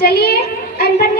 चलिए अनपढ़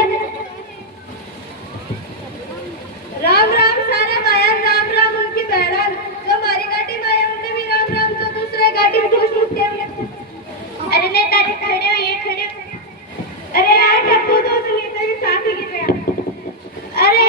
राम राम सारे माया, राम राम उनकी बहन, जो हमारी गाड़ी में आए उनके भी राम राम, जो दूसरे गाड़ी में घुस घुस के। अरे नेताजी खड़े हो, ये खड़े। अरे यार टप्पू तो नेताजी साथ ही गिर गया। अरे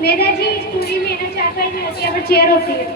नेताजी स्टूडियो में ना चारपाई नहीं होती है, पर चेयर होती है।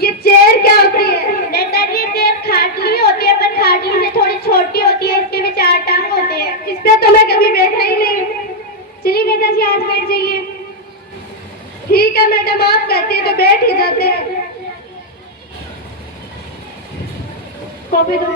ये चेयर क्या होती है? नेताजी चेयर खाटली होती है, पर खाटली से थोड़ी छोटी होती है, इसके भी 4 टांग होते हैं। इस पे तो मैं कभी बैठा ही नहीं। चलिए नेताजी आज बैठ जाइए। ठीक है मैडम, आप कहते हैं तो बैठ ही जाते हैं। कॉपी दो।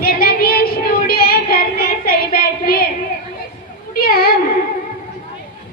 नेताजी स्टूडियो है, घर में सही बैठिए। स्टूडियो है।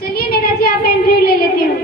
चलिए नेताजी आप एंट्री ले लेती हूँ।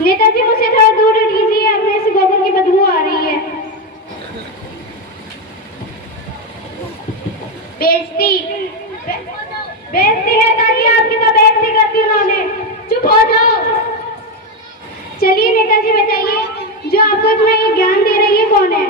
नेताजी मुझसे थोड़ा दूर लीजिए, अपने से गोबर की बदबू आ रही है। बेइज्जती बेइज्जती है ताकि आपकी तो बेइज्जती करती उन्होंने। चुप हो जाओ। चलिए नेताजी बताइए, जो आपको इतना ये ज्ञान दे रही है कौन है?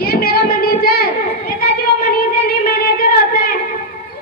ये मेरा मैनेजर। नेताजी वो मैनेजर नहीं, मैनेजर होता है।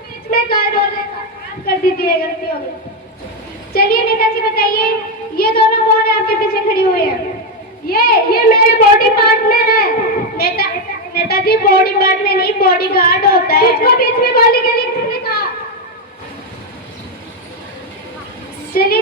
बीच में काय बोलेगा? कर दीजिए, गलती हो गई। चलिए नेताजी बताइए, ये दोनों कौन है आपके पीछे खड़ी हुई है? ये मेरे बॉडी पार्टनर है। नेताजी बॉडी पार्टनर नहीं, बॉडी गार्ड होता है। इसको बीच में बोलने के लिए किसने कहा? चलिए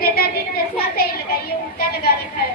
नेताजी चश्मा सही लगाइए, उल्टा लगा रखा है।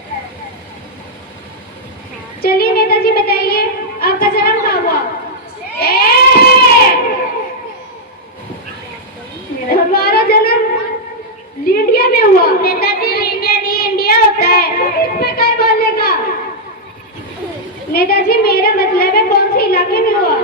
चलिए नेताजी बताइए, आपका जन्म कहाँ हुआ? हमारा जन्म इंडिया में हुआ। नेताजी इंडिया नहीं, इंडिया होता है। इसमें क्या बोलने का? नेताजी मेरा मतलब है कौन से इलाके में हुआ?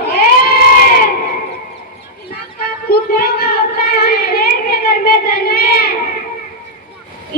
कुत्तों का होता है, शेर के घर में जन्मे।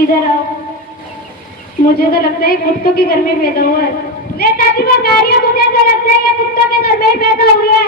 इधर आओ। मुझे तो लगता है कुत्तों के घर में पैदा हुआ है। नेताजी वो कह रही है, मुझे तो लगता है ये कुत्तों के घर में ही पैदा हुई है।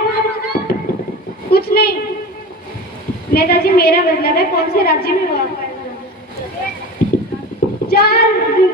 कुछ नहीं नेताजी, मेरा मतलब है कौन से राज्य में हुआ?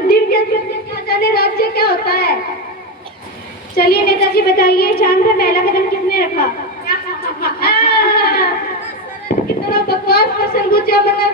दिन के जाने राज्य क्या होता है? चलिए नेताजी बताइए, चांद पर पहला कदम किसने रखा? कितना बकवास क्वेश्चन पूछा मैंने।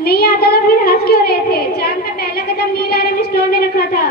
नहीं आता तो फिर हंस क्यों रहे थे? चांद पे पहला कदम नील आर्मस्ट्रांग ने रखा था।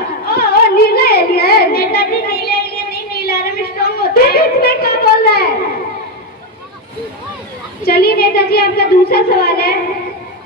नीला एलियन। नेताजी नीला एलियन नहीं, नील आर्मस्ट्रांग होता है। बीच में क्या बोल रहा है? चलिए नेताजी आपका दूसरा सवाल है,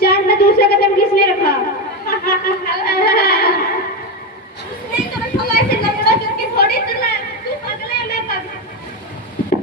चांद पे दूसरा कदम किसने रखा?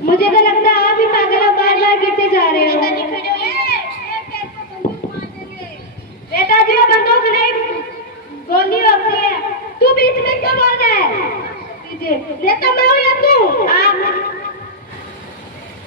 मुझे तो लगता है आप ही पागल हो, बार बार गिरते जा रहे हो। नेताजी वो बंदूक नहीं, गोली होती है। तू बीच में क्यों बोल रहा है? नेता मैं हूँ या तू? आप।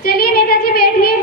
चलिए नेताजी बैठिए।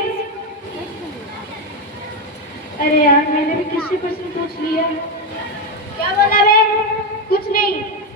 अरे यार मैंने भी किसी क्वेश्चन पूछ लिया। क्या बोला बे? कुछ नहीं।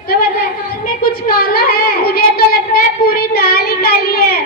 तो बता, में कुछ काला है। मुझे तो लगता है पूरी दाल ही काली है।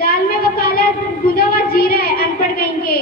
दाल में वो काला भुना हुआ जीरा है, अनपढ़ कहेंगे।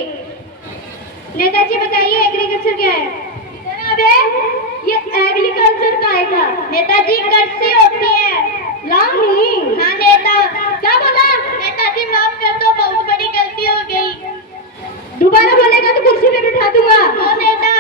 नेताजी बताइए एग्रीकल्चर क्या है? अबे ये एग्रीकल्चर का है क्या? नेताजी कृषि होती है। लामी। हाँ नेता। क्या बोला? नेताजी माफ कर दो, बहुत बड़ी गलती हो गई। दोबारा बोलेगा तो कुर्सी पे बिठा दूंगा। ओ नेता।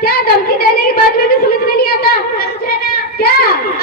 क्या धमकी देने के बाद में भी समझ में नहीं आता? समझा ना? क्या?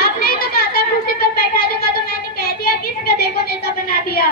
आपने तो कहा था कुर्सी पर बैठा दूंगा, तो मैंने कह दिया किस गधे को नेता बना दिया।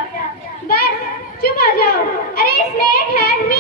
बस चुप आ जाओ। अरे स्नेक हेल्प मी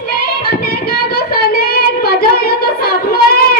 स्नेक। अनेक आगो सनेक बजाओ, ये तो सांपलो है।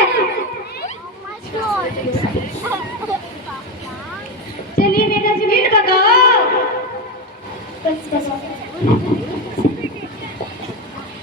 चलिए नेताजी मीट पकाओ।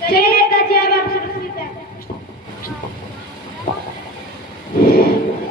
चलिए नेताजी अब आप सुरक्षित हैं।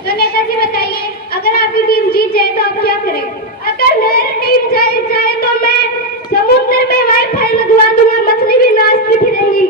तो नेताजी बताइए, अगर आपकी टीम जीत जाए तो आप क्या करें? अगर मेरी टीम जीत जाए तो मैं समुद्र में वाईफाई लगवा दूंगा, मछली भी नाचती फिरेंगी।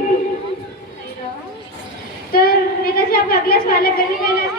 तो नेताजी आपका अगला सवाल है, गर्मी का इलाज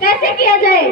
कैसे किया जाए?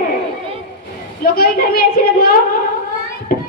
लोगों के घर में ऐसी लगवाओ।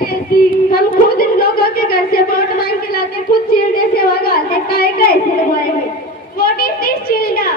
ऐसी हम खुद इन लोगों के घर से वोट मांग के लाते, खुद चिल्डे से भगाते, काहे का ऐसे लगवाएंगे? व्हाट इज दिस चिल्डा?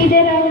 इधर आओ।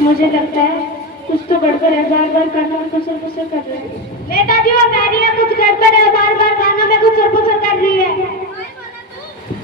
मुझे लगता है कुछ तो गड़बड़ है, बार बार कानों में कुसर कुसर कर रहे हैं। नेताजी वो कह रही है कुछ गड़बड़ है, बार बार कानों में कुसर कुसर कर रही है।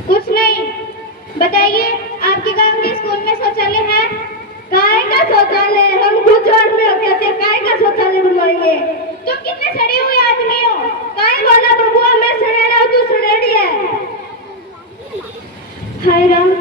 कुछ नहीं, बताइए आपके गांव के स्कूल में शौचालय है? काय का शौचालय? हम खुद जोड़ में होते थे, काय का शौचालय बनवाएंगे? तुम कितने सड़े हुए आदमी हो? काय बोला बबुआ, मैं सड़ेड़ा हूँ, तू सड़ेड़ी है। हाय राम।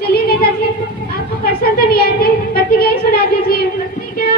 चलिए नेताजी, आपको प्रश्न तो नहीं आए थे, प्रतिज्ञा ही सुना दीजिए। प्रतिज्ञा।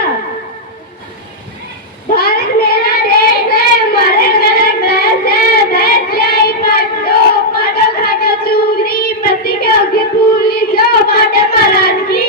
भारत मेरा देश है, हमारे मेरा देश है, देश लाई पढ़ो, पढ़ो खाटो चूरी, प्रतिज्ञा की पूरी जो पाटे महाराज की।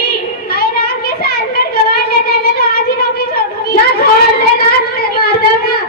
हाय राम, के साथ में गवाह लेते मैं तो आज ही नौकरी छोड़ दूंगी। ना छोड़ देना, मार दूंगा।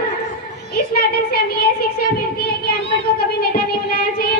इस नाटक से हमें ये शिक्षा मिलती है कि अनपढ़ को कभी नेता नहीं बनाना चाहिए,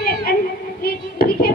लिखे